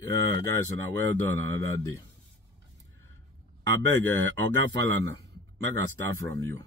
Yeah, guys, and well done another day. I beg, Oga Falana, make I start from you.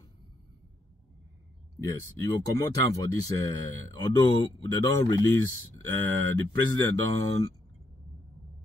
Yes, you will come out time for this, although they don't release, the president don't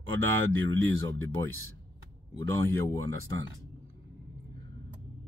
order the release of the boys. We don't hear, we understand.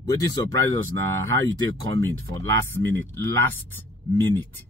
But it surprises us now how you take comment for last minute.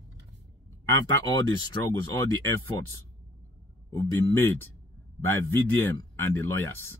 After all the struggles, all the efforts will be made by VDM and the lawyers.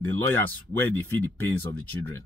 The lawyers where they feel the pains of the children.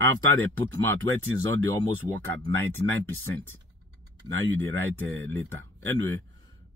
After they put mouth where things on, they almost work at 99%. Now you they write later. Anyway,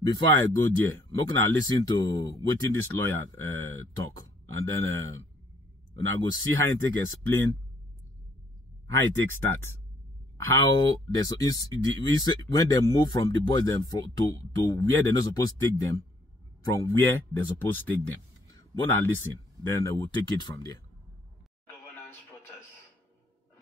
before I go there, I'm gonna listen to waiting this lawyer talk, and then when I go see how it take explain how it take start. How they when they move from the boys them to where they're not supposed to take them, from where they're supposed to take them. But now listen, then we'll take it from there. Governance protest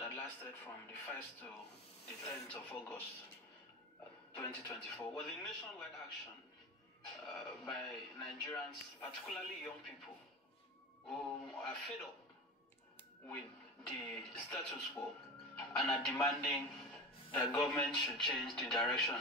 that lasted from the 1st to the 10th of August 2024 was a nationwide action by Nigerians, particularly young people, who are fed up with the status quo and are demanding that government should change the direction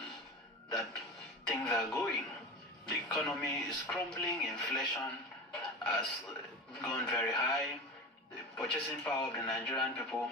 that things are going. The economy is crumbling, inflation has gone very high, the purchasing power of the Nigerian people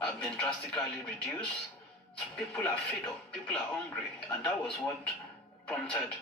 have been drastically reduced. So people are fed up, people are hungry, and that was what prompted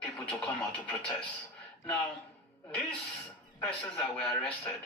people to come out to protest. Now, these persons that were arrested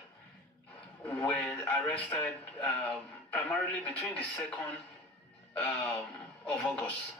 primarily between the 2nd of August.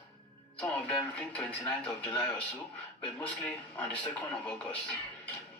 Some of them, I think 29th of July or so, but mostly on the 2nd of August.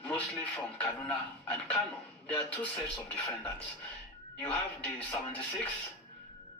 Mostly from Kaduna and Kano. There are two sets of defendants. You have the 76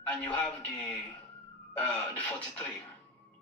and you have the 43.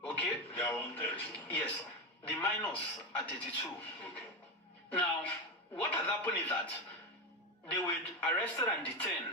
Okay? They are 130. Yes. The minors are 32. Okay. Now, what has happened is that they were arrested and detained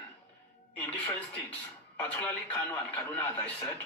in different states, particularly Kano and Kaduna, as I said,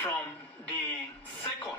from the 2nd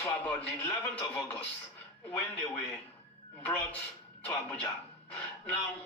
to about the 11th of August, when they were brought to Abuja. Now,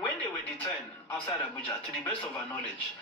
when they were detained outside Abuja, to the best of our knowledge,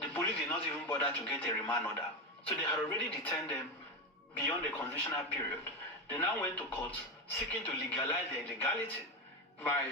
the police did not even bother to get a remand order. So they had already detained them beyond the constitutional period. They now went to court seeking to legalize their illegality by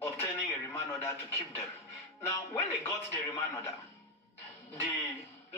obtaining a remand order to keep them. Now, when they got the remand order, the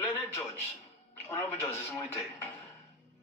learned judge, Honorable Justice Mwite,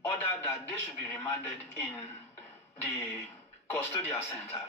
ordered that they should be remanded in the custodial center.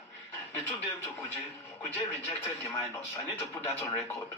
They took them to Kuje. Kuje rejected the minors. I need to put that on record.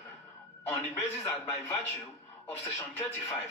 On the basis that by virtue of Section 35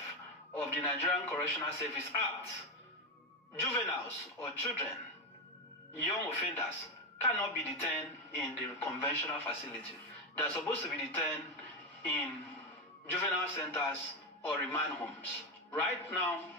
of the Nigerian Correctional Service Act, juveniles or children, young offenders, cannot be detained in the conventional facility. They're supposed to be detained in juvenile centers or remand homes. Right now,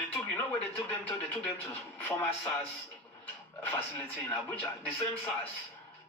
they took, you know where they took them to? They took them to former SARS facility in Abuja. The same SARS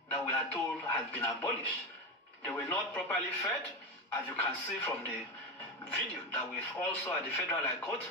that we are told has been abolished. They were not properly fed, as you can see from the video that we've also at the Federal High Court.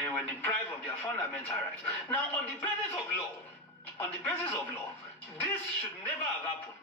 They were deprived of their fundamental rights. Now, on the basis of law, this should never have happened.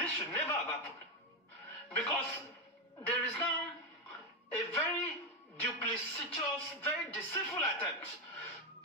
This should never have happened. Because there is now a very duplicitous, very deceitful attempt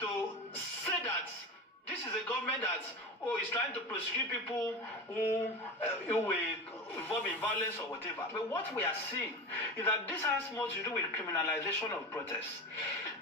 to say that this is a government that is trying to prosecute people who were involved in violence or whatever. But what we are seeing is that this has more to do with criminalization of protests.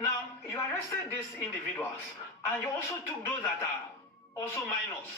Now, you arrested these individuals, and you also took those that are also minors,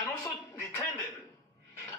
and also detained them.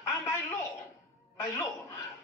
And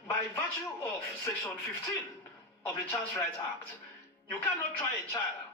by virtue of Section 15 of the Child Rights Act, you cannot try a child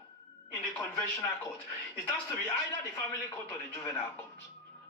in the conventional court. It has to be either the family court or the juvenile court.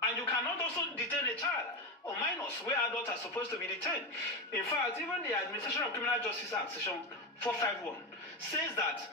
And you cannot also detain a child or minors where adults are supposed to be detained. In fact, even the Administration of Criminal Justice Act, Section 451, says that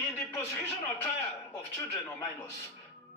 in the prosecution or trial of children or minors,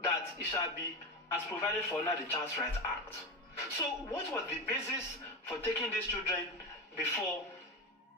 that it shall be as provided for under the Child Rights Act. So what was the basis for taking these children before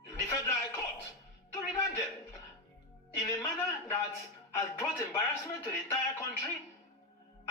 the Federal High Court? To remand them in a manner that has brought embarrassment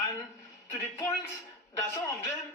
And to the point that some of them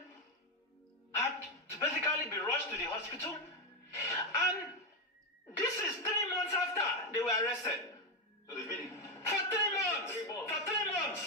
had to basically be rushed to the hospital. And this is 3 months after they were arrested. So they've been for 3 months. For 3 months.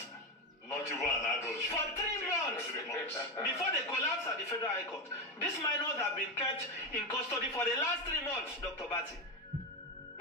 Not even an adult. For 3 months. Before they collapsed at the Federal High Court. These minors have been kept in custody for the last 3 months, Dr. Bati.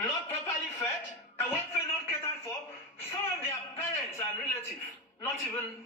Not properly fed, and welfare not catered for. Some of their parents and relatives not even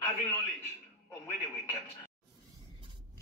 having knowledge of where they were kept.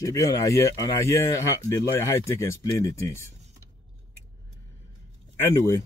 And I hear how the lawyer how take explain the things. Anyway,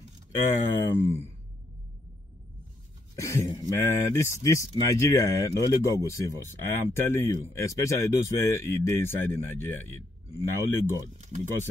man, this Nigeria, no only God will save us. I am telling you, especially those where they inside in Nigeria, now only God, because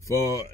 for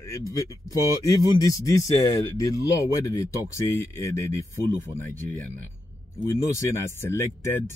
even this the law where they talk say they follow for Nigeria now. We know saying as selected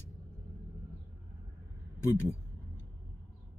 people.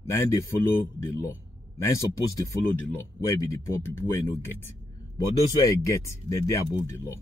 Now they follow the law. Now supposed to follow the law. Where be the poor people where you no get. But those where you get, they're above the law.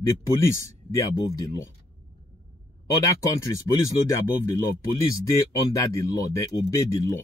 The police, they're above the law. Other countries, police know they're above the law. Police, they under the law. They obey the law.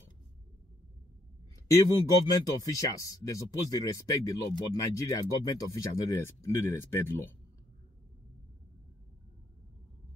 Even government officials, they're supposed to respect the law. But Nigeria, government officials, no they respect law.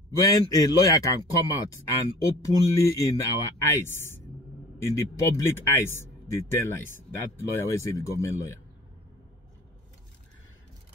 When a lawyer can come out and openly in our eyes, in the public eyes, they tell lies. That lawyer will say the government lawyer.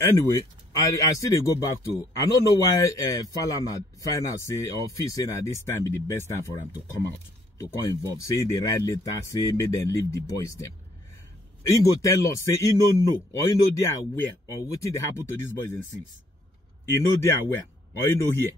Anyway, I still they go back to, I don't know why Falana say, or feel saying that this time be the best time for them to come out, to come involved. Say they write letter, say make them leave the boys them. He go tell us, say he no know, or he know they are aware, or what thing they happen to these boys and since. He know they are aware, or he know here.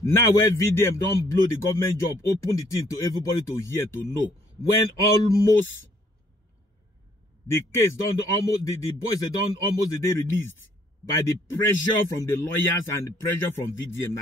Now where VDM don't blow the government job, open the thing to everybody to hear, to know. When almost the case done almost the boys they done almost the day released by the pressure from the lawyers and the pressure from VDM.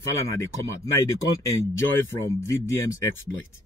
Falana they come out. Now they can't enjoy from VDM's exploit.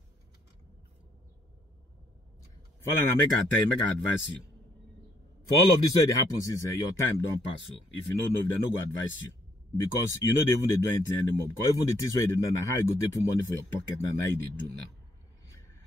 Falana make I tell you, make I advise you. For all of this way they happen since your time don't pass. So if you don't know, if they no go advise you. Because you know they even they do anything anymore. Because even the things where they do now, how you go take put money for your pocket now, they do now.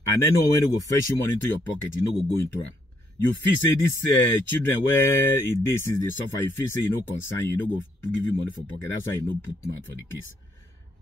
And anyone when they go fetch you money into your pocket, you know go into them. You feel say these children where it day since they suffer, you feel say you know concern you know go to give you money for pocket. That's why you know put man for the case.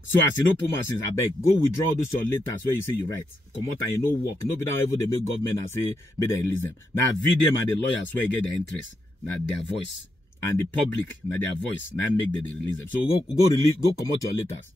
So as you know put man since I beg, go withdraw those your letters where you say you write. Come out and you know work. No be that ever they make government and say may they release them. Now VDM and the lawyers where get their interest. Now their voice. And the public, now their voice, now make them release them. So go come out your letters.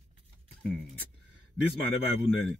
This man never even done it.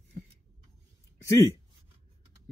See,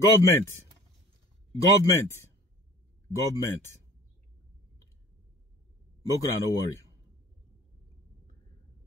government. Mokra, no worry.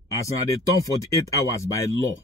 As now they turn 48 hours by law.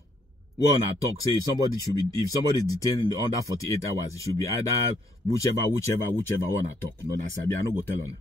Well, I talk say if somebody is detained in under 48 hours, it should be either whichever one I talk. No, that's I no go tell on.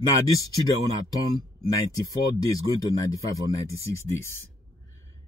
Now, these children on a turn 94 days, going to 95 or 96 days.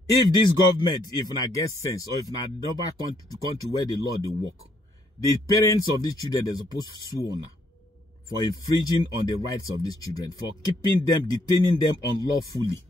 If this government, if not get sense, or if not another country where the law they work, the parents of these children they're supposed to sue on for infringing on the rights of these children, for keeping them, detaining them unlawfully,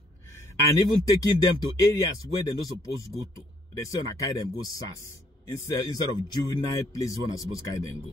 and even taking them to areas where they're not supposed to go to. They say on a carry them go SAS instead of juvenile places when I'm supposed to carry them go.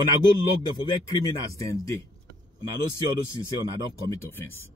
On I go lock them for where criminals then they. And I don't see all those things say, and I don't commit offense.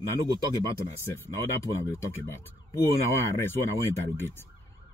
And I don't go talk about on myself. Now other people I will talk about. Who I want to arrest, who I want to interrogate.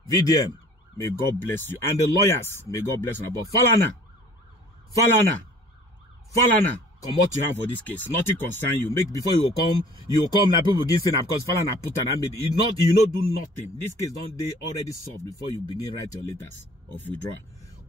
VDM, may God bless you. And the lawyers, may God bless you. But Falana, come out your hand for this case. Nothing concern you. Make before you come now people begin saying because Falana put an amid. You not do nothing. This case don't they already solved before you begin write your letters of withdrawal.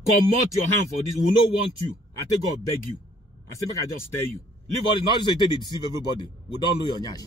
Come out your hand for this. We don't want you. I think God beg you. I say, make I just tell you. Leave all this. Not just say they deceive everybody. We don't know your nyash.